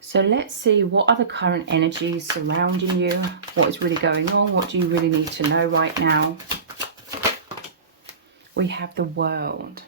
So let's see, what are the current energies surrounding you? What is really going on? What do you really need to know right now? We have the World.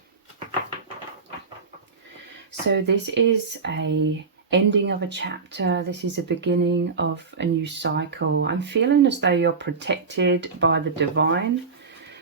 So this is a ending of a chapter. This is a beginning of a new cycle. I'm feeling as though you're protected by the divine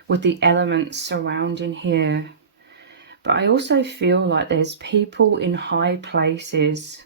with the elements surrounding here. But I also feel like there's people in high places.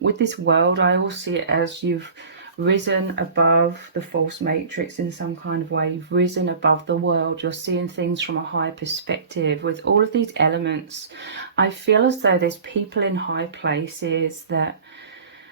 With this world, I also see it as you've risen above the false matrix in some kind of way. You've risen above the world. You're seeing things from a higher perspective. With all of these elements, I feel as though there's people in high places that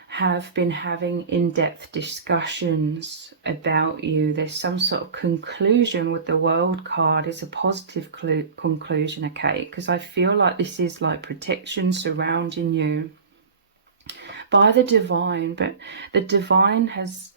have been having in-depth discussions about you. There's some sort of conclusion with the World card. It's a positive conclusion, okay? Because I feel like this is like protection surrounding you by the divine, but the divine has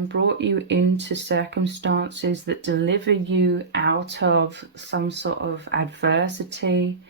brought you into circumstances that deliver you out of some sort of adversity.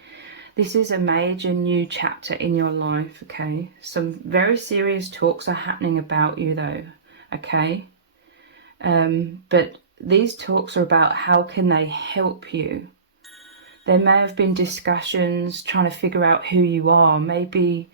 This is a major new chapter in your life, okay? Some very serious talks are happening about you though, okay? But these talks are about how can they help you. There may have been discussions trying to figure out who you are. Maybe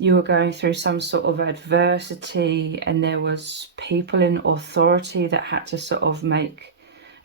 you were going through some sort of adversity and there was people in authority that had to sort of make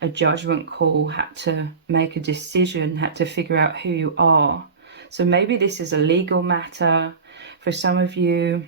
a judgment call, had to make a decision, had to figure out who you are. So maybe this is a legal matter. For some of you,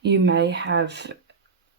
you may have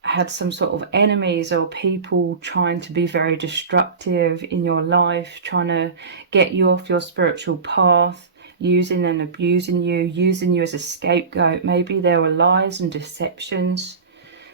had some sort of enemies or people trying to be very destructive in your life, trying to get you off your spiritual path, using and abusing you, using you as a scapegoat. Maybe there were lies and deceptions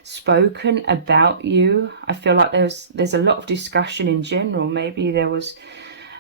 spoken about you. I feel like there's a lot of discussion in general. Maybe there was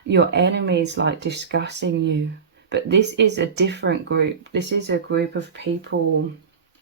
your enemies like discussing you, but this is a different group. This is a group of people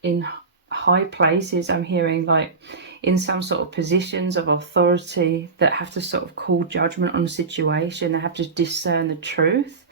in high places. I'm hearing like in some sort of positions of authority that have to sort of call judgment on the situation. They have to discern the truth.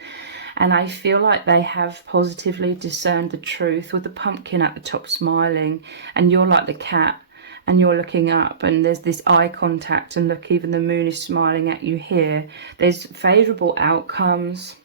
And I feel like they have positively discerned the truth, with the pumpkin at the top smiling, and you're like the cat and you're looking up and there's this eye contact, and look, even the moon is smiling at you here. There's favourable outcomes,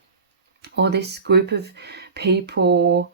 or this group of people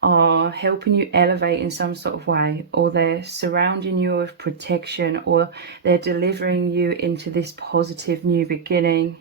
are helping you elevate in some sort of way, or they're surrounding you with protection, or they're delivering you into this positive new beginning.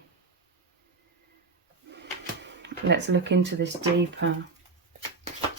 Let's look into this deeper.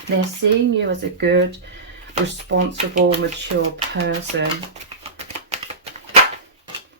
They're seeing you as a good, responsible, mature person.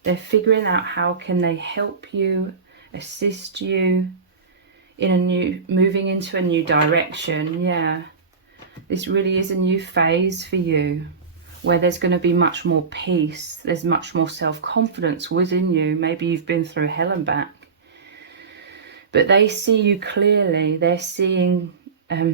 They're figuring out how can they help you, assist you in moving into a new direction. Yeah, this really is a new phase for you, where there's going to be much more peace. There's much more self-confidence within you. Maybe you've been through hell and back. But they see you clearly. They're seeing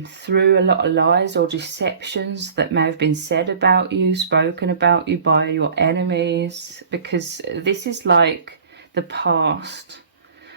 through a lot of lies or deceptions that may have been said about you, spoken about you by your enemies, because this is like the past.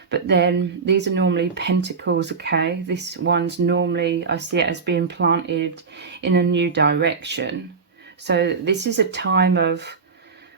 But then these are normally pentacles, okay? This one's normally, I see it as being planted in a new direction. So this is a time of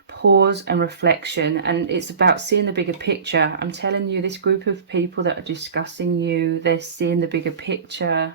pause and reflection, and it's about seeing the bigger picture. I'm telling you, this group of people that are discussing you, they're seeing the bigger picture,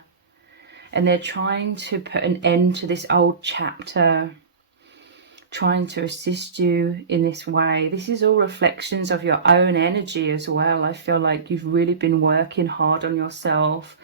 and they're trying to put an end to this old chapter, trying to assist you in this way. This is all reflections of your own energy as well. I feel like you've really been working hard on yourself,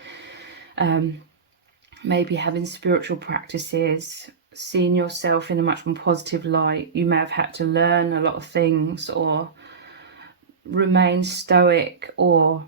maybe having spiritual practices, seeing yourself in a much more positive light. You may have had to learn a lot of things, or remain stoic, or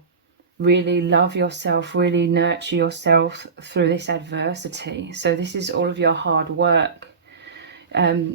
really love yourself, really nurture yourself through this adversity. So this is all of your hard work.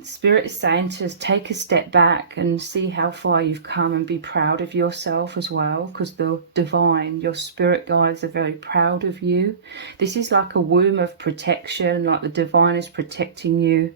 Spirit is saying to take a step back and see how far you've come, and be proud of yourself as well, because the divine, your spirit guides, are very proud of you. This is like a womb of protection, like the divine is protecting you.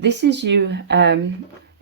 This is you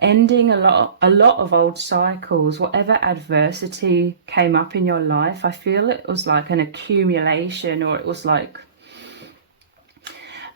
ending a lot of old cycles. Whatever adversity came up in your life, I feel it was like an accumulation, or it was like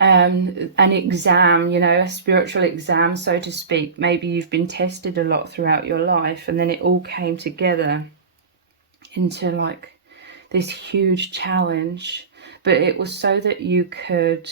an exam, you know, a spiritual exam, so to speak. Maybe you've been tested a lot throughout your life, and then it all came together into like this huge challenge. But it was so that you could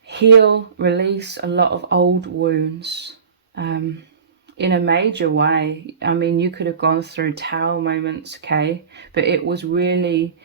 heal, release a lot of old wounds in a major way. I mean, you could have gone through tower moments, okay, but it was really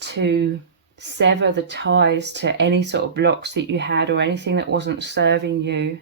to sever the ties to any sort of blocks that you had or anything that wasn't serving you.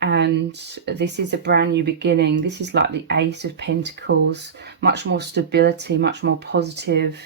And this is a brand new beginning. This is like the Ace of Pentacles, much more stability, much more positive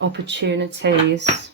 opportunities.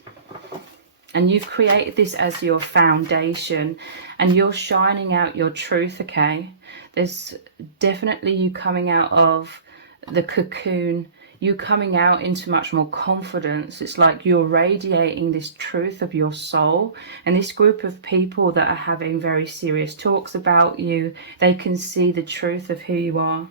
And you've created this as your foundation, and you're shining out your truth, okay? There's definitely you coming out of the cocoon, you coming out into much more confidence. It's like you're radiating this truth of your soul. And this group of people that are having very serious talks about you, they can see the truth of who you are.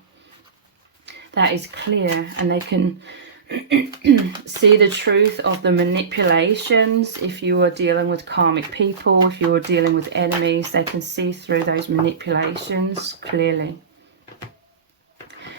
That is clear, and they can see the truth of the manipulations. If you are dealing with karmic people, if you are dealing with enemies, they can see through those manipulations clearly.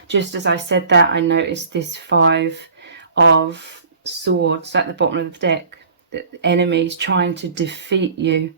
Just as I said that, I noticed this 5 of Swords at the bottom of the deck. The enemies trying to defeat you,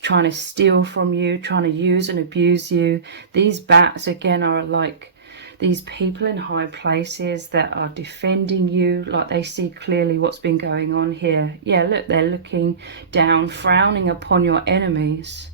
trying to steal from you, trying to use and abuse you. These bats again are like these people in high places that are defending you, like they see clearly what's been going on here. Yeah, look, they're looking down, frowning upon your enemies.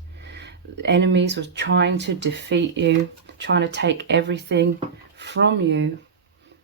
Enemies were trying to defeat you, trying to take everything from you,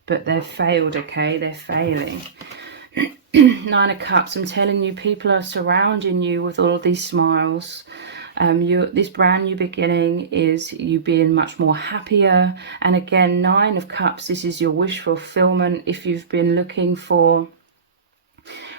but they've failed, okay? They're failing. 9 of Cups, I'm telling you, people are surrounding you with all of these smiles. This brand new beginning is you being much more happier. And again, 9 of Cups, this is your wish fulfillment. If you've been looking for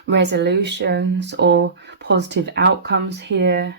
resolutions or positive outcomes here,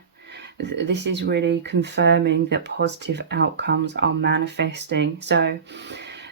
this is really confirming that positive outcomes are manifesting. So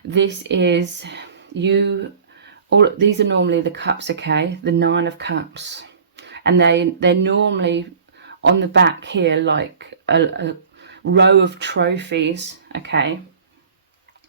this is you, all these are normally the cups, okay? The 9 of Cups. And they're normally on the back here like a row of trophies, okay?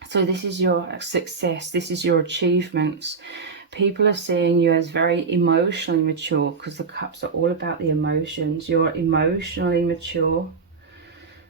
So this is your success, this is your achievements. People are seeing you as very emotionally mature, because the cups are all about the emotions. You're emotionally mature,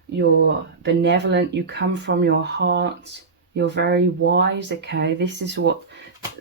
you're benevolent, you come from your heart, you're very wise, okay? This is what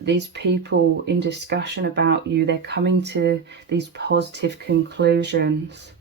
these people in discussion about you, they're coming to these positive conclusions.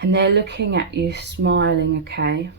And they're looking at you smiling, okay?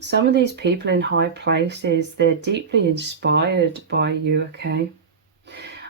Some of these people in high places, they're deeply inspired by you, okay?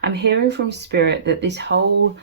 I'm hearing from Spirit that this whole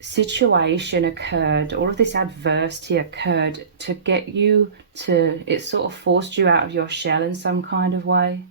situation occurred, all of this adversity occurred to get you to, it sort of forced you out of your shell in some kind of way.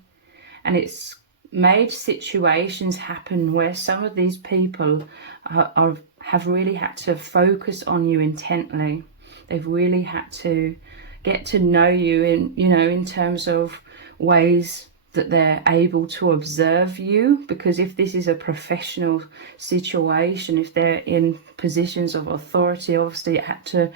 And it's made situations happen where some of these people have really had to focus on you intently. They've really had to get to know you in, you know, in terms of ways that they're able to observe you. Because if this is a professional situation, if they're in positions of authority, obviously it had to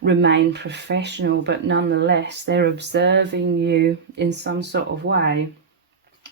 remain professional, but nonetheless they're observing you in some sort of way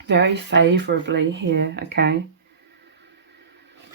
very favorably here, okay?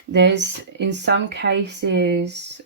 There's, in some cases,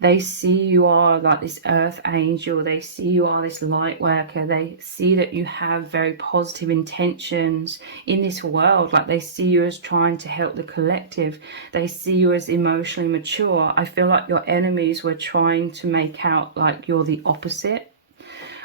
they see you are like this earth angel. They see you are this light worker. They see that you have very positive intentions in this world. Like they see you as trying to help the collective. They see you as emotionally mature. I feel like your enemies were trying to make out like you're the opposite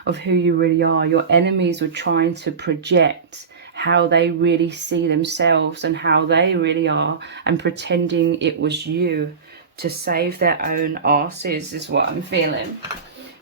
of who you really are. Your enemies were trying to project how they really see themselves and how they really are, and pretending it was you, to save their own asses is what I'm feeling.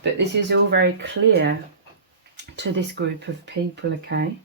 But this is all very clear to this group of people, okay?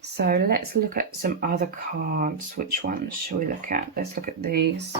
So let's look at some other cards. Which ones shall we look at? Let's look at these.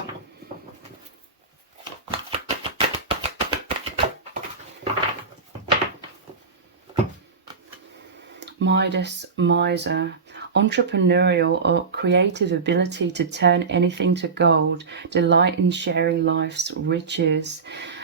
Midas, Miser. entrepreneurial or creative ability to turn anything to gold, delight in sharing life's riches.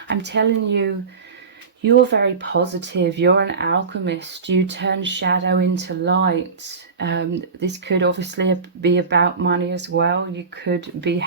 I'm telling you, you're very positive. You're an alchemist. You turn shadow into light. This could obviously be about money as well. You could be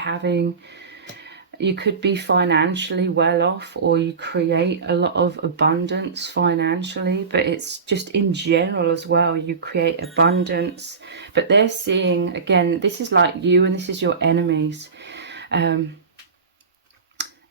financially well off, or you create a lot of abundance financially, but it's just in general as well. You create abundance, but they're seeing, again, this is like you and this is your enemies.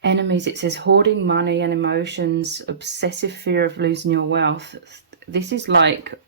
Enemies, it says hoarding money and emotions, obsessive fear of losing your wealth. This is like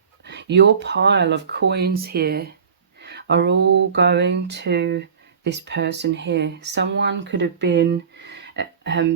your pile of coins here are all going to this person here. Someone could have been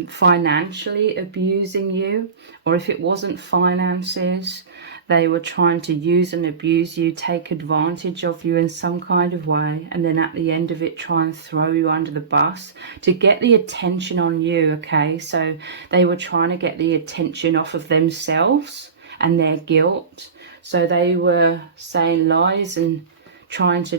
financially abusing you, or if it wasn't finances, they were trying to use and abuse you, take advantage of you in some kind of way, and then at the end of it try and throw you under the bus to get the attention on you. Okay, so they were trying to get the attention off of themselves and their guilt, so they were saying lies and trying to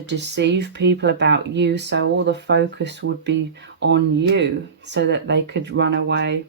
deceive people about you, so all the focus would be on you so that they could run away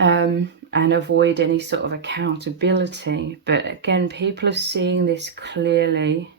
and avoid any sort of accountability. But again, people are seeing this clearly.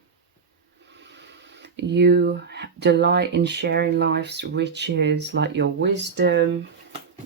You delight in sharing life's riches, like your wisdom,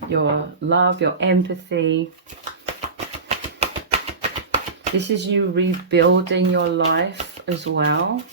your love, your empathy. This is you rebuilding your life as well,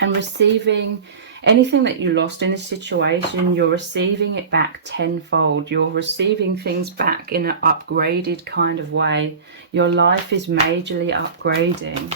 and receiving anything that you lost in a situation. You're receiving it back tenfold. You're receiving things back in an upgraded kind of way. Your life is majorly upgrading.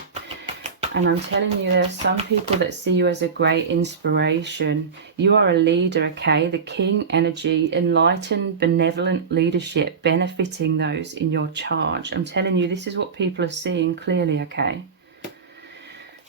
And I'm telling you, there's some people that see you as a great inspiration. You are a leader, okay? The king energy, enlightened, benevolent leadership, benefiting those in your charge. I'm telling you, this is what people are seeing clearly, okay?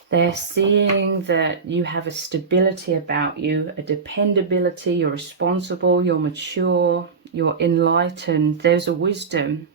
They're seeing that you have a stability about you, a dependability. You're responsible, you're mature, you're enlightened. There's a wisdom.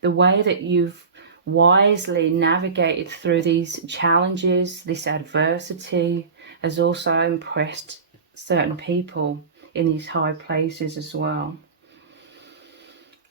The way that you've wisely navigated through these challenges, this adversity, has also impressed certain people in these high places as well.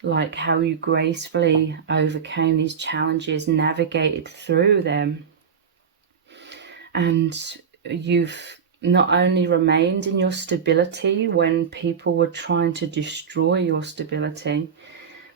Like how you gracefully overcame these challenges, navigated through them. And you've not only remained in your stability when people were trying to destroy your stability,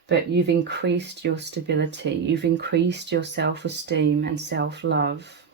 but you've increased your stability. You've increased your self-esteem and self-love.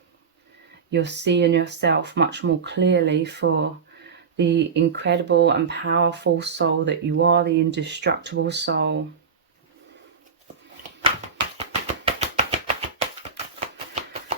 You're seeing yourself much more clearly for the incredible and powerful soul that you are, the indestructible soul.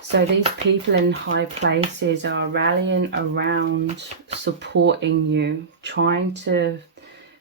So these people in high places are rallying around, supporting you, trying to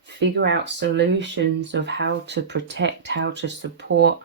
figure out solutions of how to protect, how to support.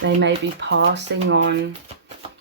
They may be passing on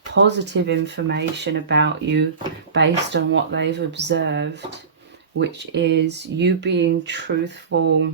positive information about you based on what they've observed, which is you being truthful,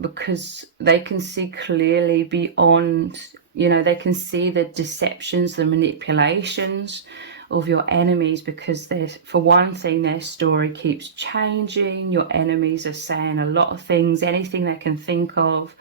because they can see clearly beyond, they can see the deceptions, the manipulations of your enemies, because there's, for one thing, their story keeps changing. Your enemies are saying a lot of things, anything they can think of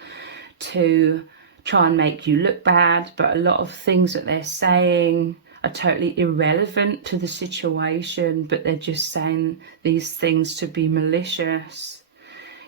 to try and make you look bad, but a lot of things that they're saying are totally irrelevant to the situation, but they're just saying these things to be malicious.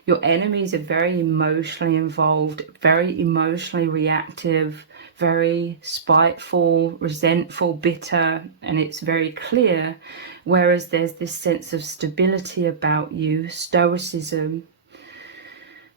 Your enemies are very emotionally involved, very emotionally reactive, very spiteful, resentful, bitter, and it's very clear. Whereas there's this sense of stability about you, stoicism,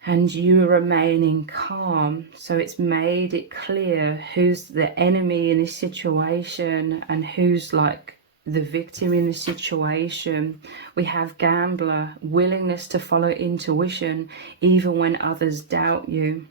and you remaining calm. So it's made it clear who's the enemy in this situation and who's like the victim in the situation. We have gambler, willingness to follow intuition even when others doubt you.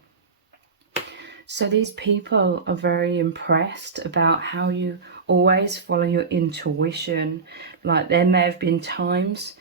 So these people are very impressed about how you always follow your intuition. Like there may have been times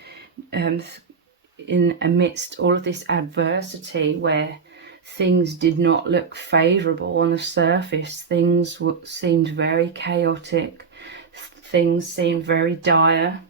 in amidst all of this adversity where things did not look favourable on the surface. Things seemed very chaotic. Things seemed very dire.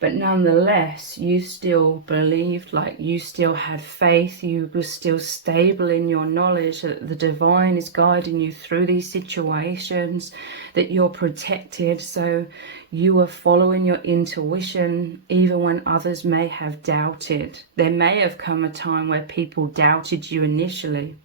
But nonetheless, you still believed, like you still had faith, you were still stable in your knowledge that the divine is guiding you through these situations, that you're protected. So you were following your intuition even when others may have doubted. There may have come a time where people doubted you initially,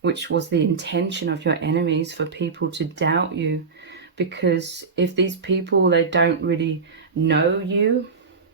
which was the intention of your enemies, for people to doubt you. Because if these people, they don't really know you,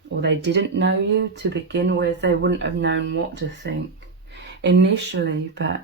or they didn't know you to begin with, they wouldn't have known what to think initially. But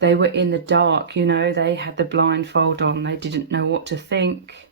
they were in the dark, you know, they had the blindfold on, they didn't know what to think.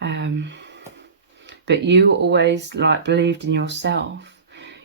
But you always believed in yourself.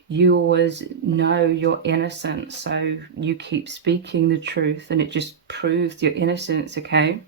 You always know your innocence, so you keep speaking the truth, and it just proves your innocence, okay?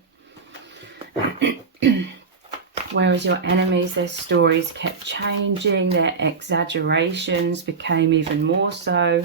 Whereas your enemies, their stories kept changing, their exaggerations became even more so.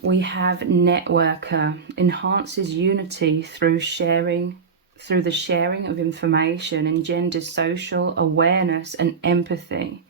We have networker, enhances unity through sharing, through the sharing of information, engenders social awareness and empathy.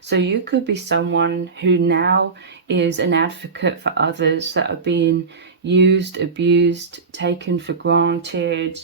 So you could be someone who now is an advocate for others that are being used, abused, taken for granted,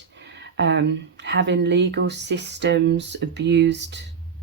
having legal systems abused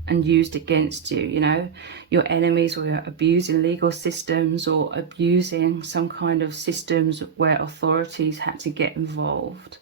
and used against you. You know, your enemies were abusing legal systems or abusing some kind of systems where authorities had to get involved,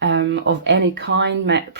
of any kind,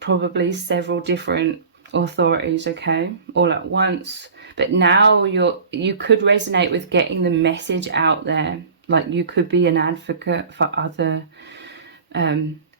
probably several different authorities, okay, all at once. But now you could resonate with getting the message out there. Like you could be an advocate for other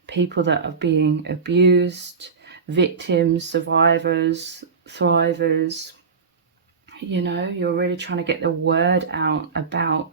people that are being abused, victims, survivors, thrivers. You know, you're really trying to get the word out about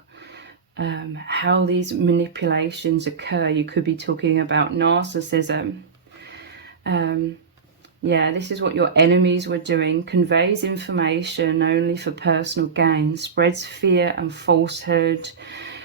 how these manipulations occur. You could be talking about narcissism. Yeah, this is what your enemies were doing. Conveys information only for personal gain, spreads fear and falsehood.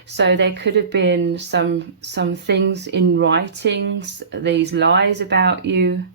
So there could have been some things in writings, these lies about you,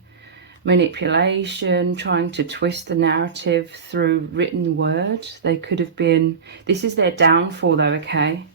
manipulation, trying to twist the narrative through written word. They could have been, this is their downfall though, okay?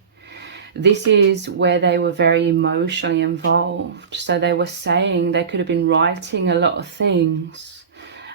This is where they were very emotionally involved. So they were saying, they could have been writing a lot of things.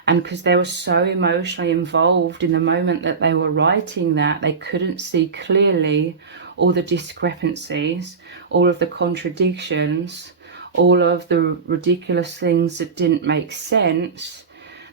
And because they were so emotionally involved in the moment that they were writing that, they couldn't see clearly all the discrepancies, all of the contradictions, all of the ridiculous things that didn't make sense.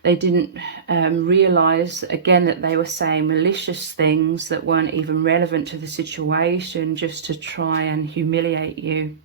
They didn't realise, again, that they were saying malicious things that weren't even relevant to the situation, just to try and humiliate you.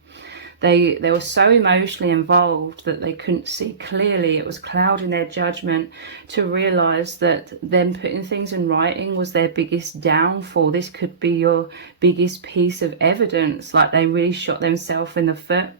They were so emotionally involved that they couldn't see clearly. It was clouding their judgment to realise that them putting things in writing was their biggest downfall. This could be your biggest piece of evidence. Like they really shot themselves in the foot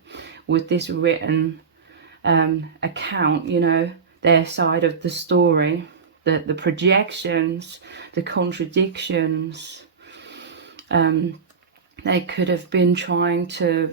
with this written account, you know, their side of the story, the projections, the contradictions. They could have been trying to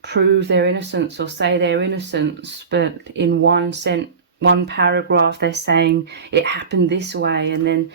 prove their innocence or say their innocence, but in one paragraph they're saying it happened this way, and then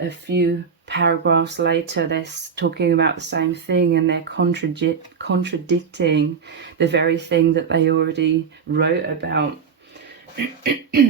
a few paragraphs later they're talking about the same thing, and they're contradicting the very thing that they already wrote about.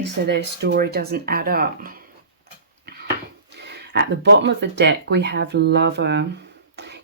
So their story doesn't add up. At the bottom of the deck we have lover.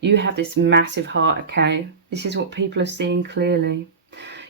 You have this massive heart, okay? This is what people are seeing clearly.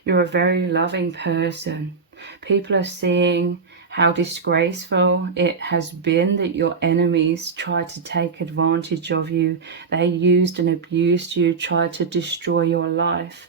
You're a very loving person. People are seeing how disgraceful it has been that your enemies tried to take advantage of you. They used and abused you, tried to destroy your life,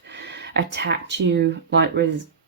attacked you like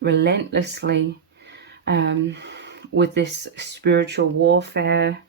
relentlessly with this spiritual warfare.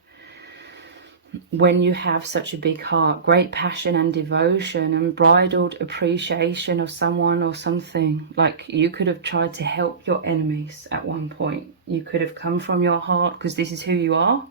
When you have such a big heart, great passion and devotion, unbridled appreciation of someone or something, like you could have tried to help your enemies at one point. You could have come from your heart because this is who you are.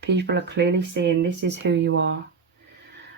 People are clearly seeing this is who you are.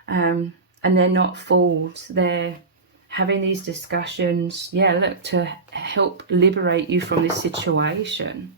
And they're not fooled. They're having these discussions, yeah, look, to help liberate you from this situation.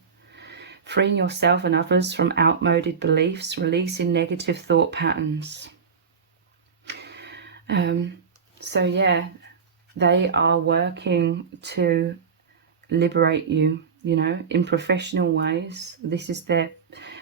Freeing yourself and others from outmoded beliefs, releasing negative thought patterns. So yeah, they are working to liberate you, you know, in professional ways. This is their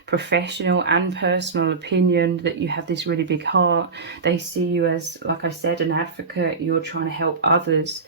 professional and personal opinion, that you have this really big heart. They see you as, like I said, an advocate. You're trying to help others.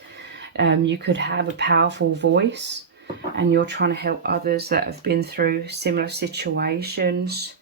You could have a powerful voice and you're trying to help others that have been through similar situations.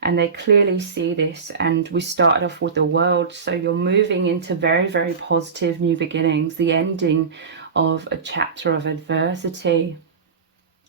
And they clearly see this. And we started off with the world. So you're moving into very, very positive new beginnings. The ending of a chapter of adversity.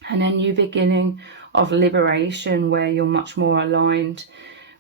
And a new beginning of liberation, where you're much more aligned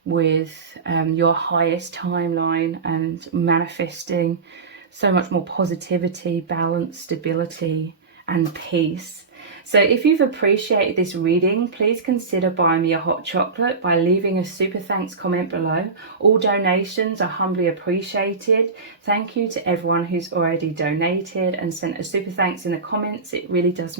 with your highest timeline and manifesting so much more positivity, balance, stability and peace. So if you've appreciated this reading, please consider buying me a hot chocolate by leaving a super thanks comment below. All donations are humbly appreciated. Thank you to everyone who's already donated and sent a super thanks in the comments. It really does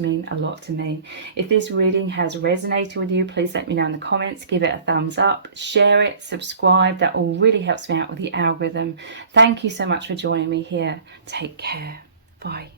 mean a lot to me. If this reading has resonated with you, please let me know in the comments. Give it a thumbs up, share it, subscribe. That all really helps me out with the algorithm. Thank you so much for joining me here. Take care. Bye.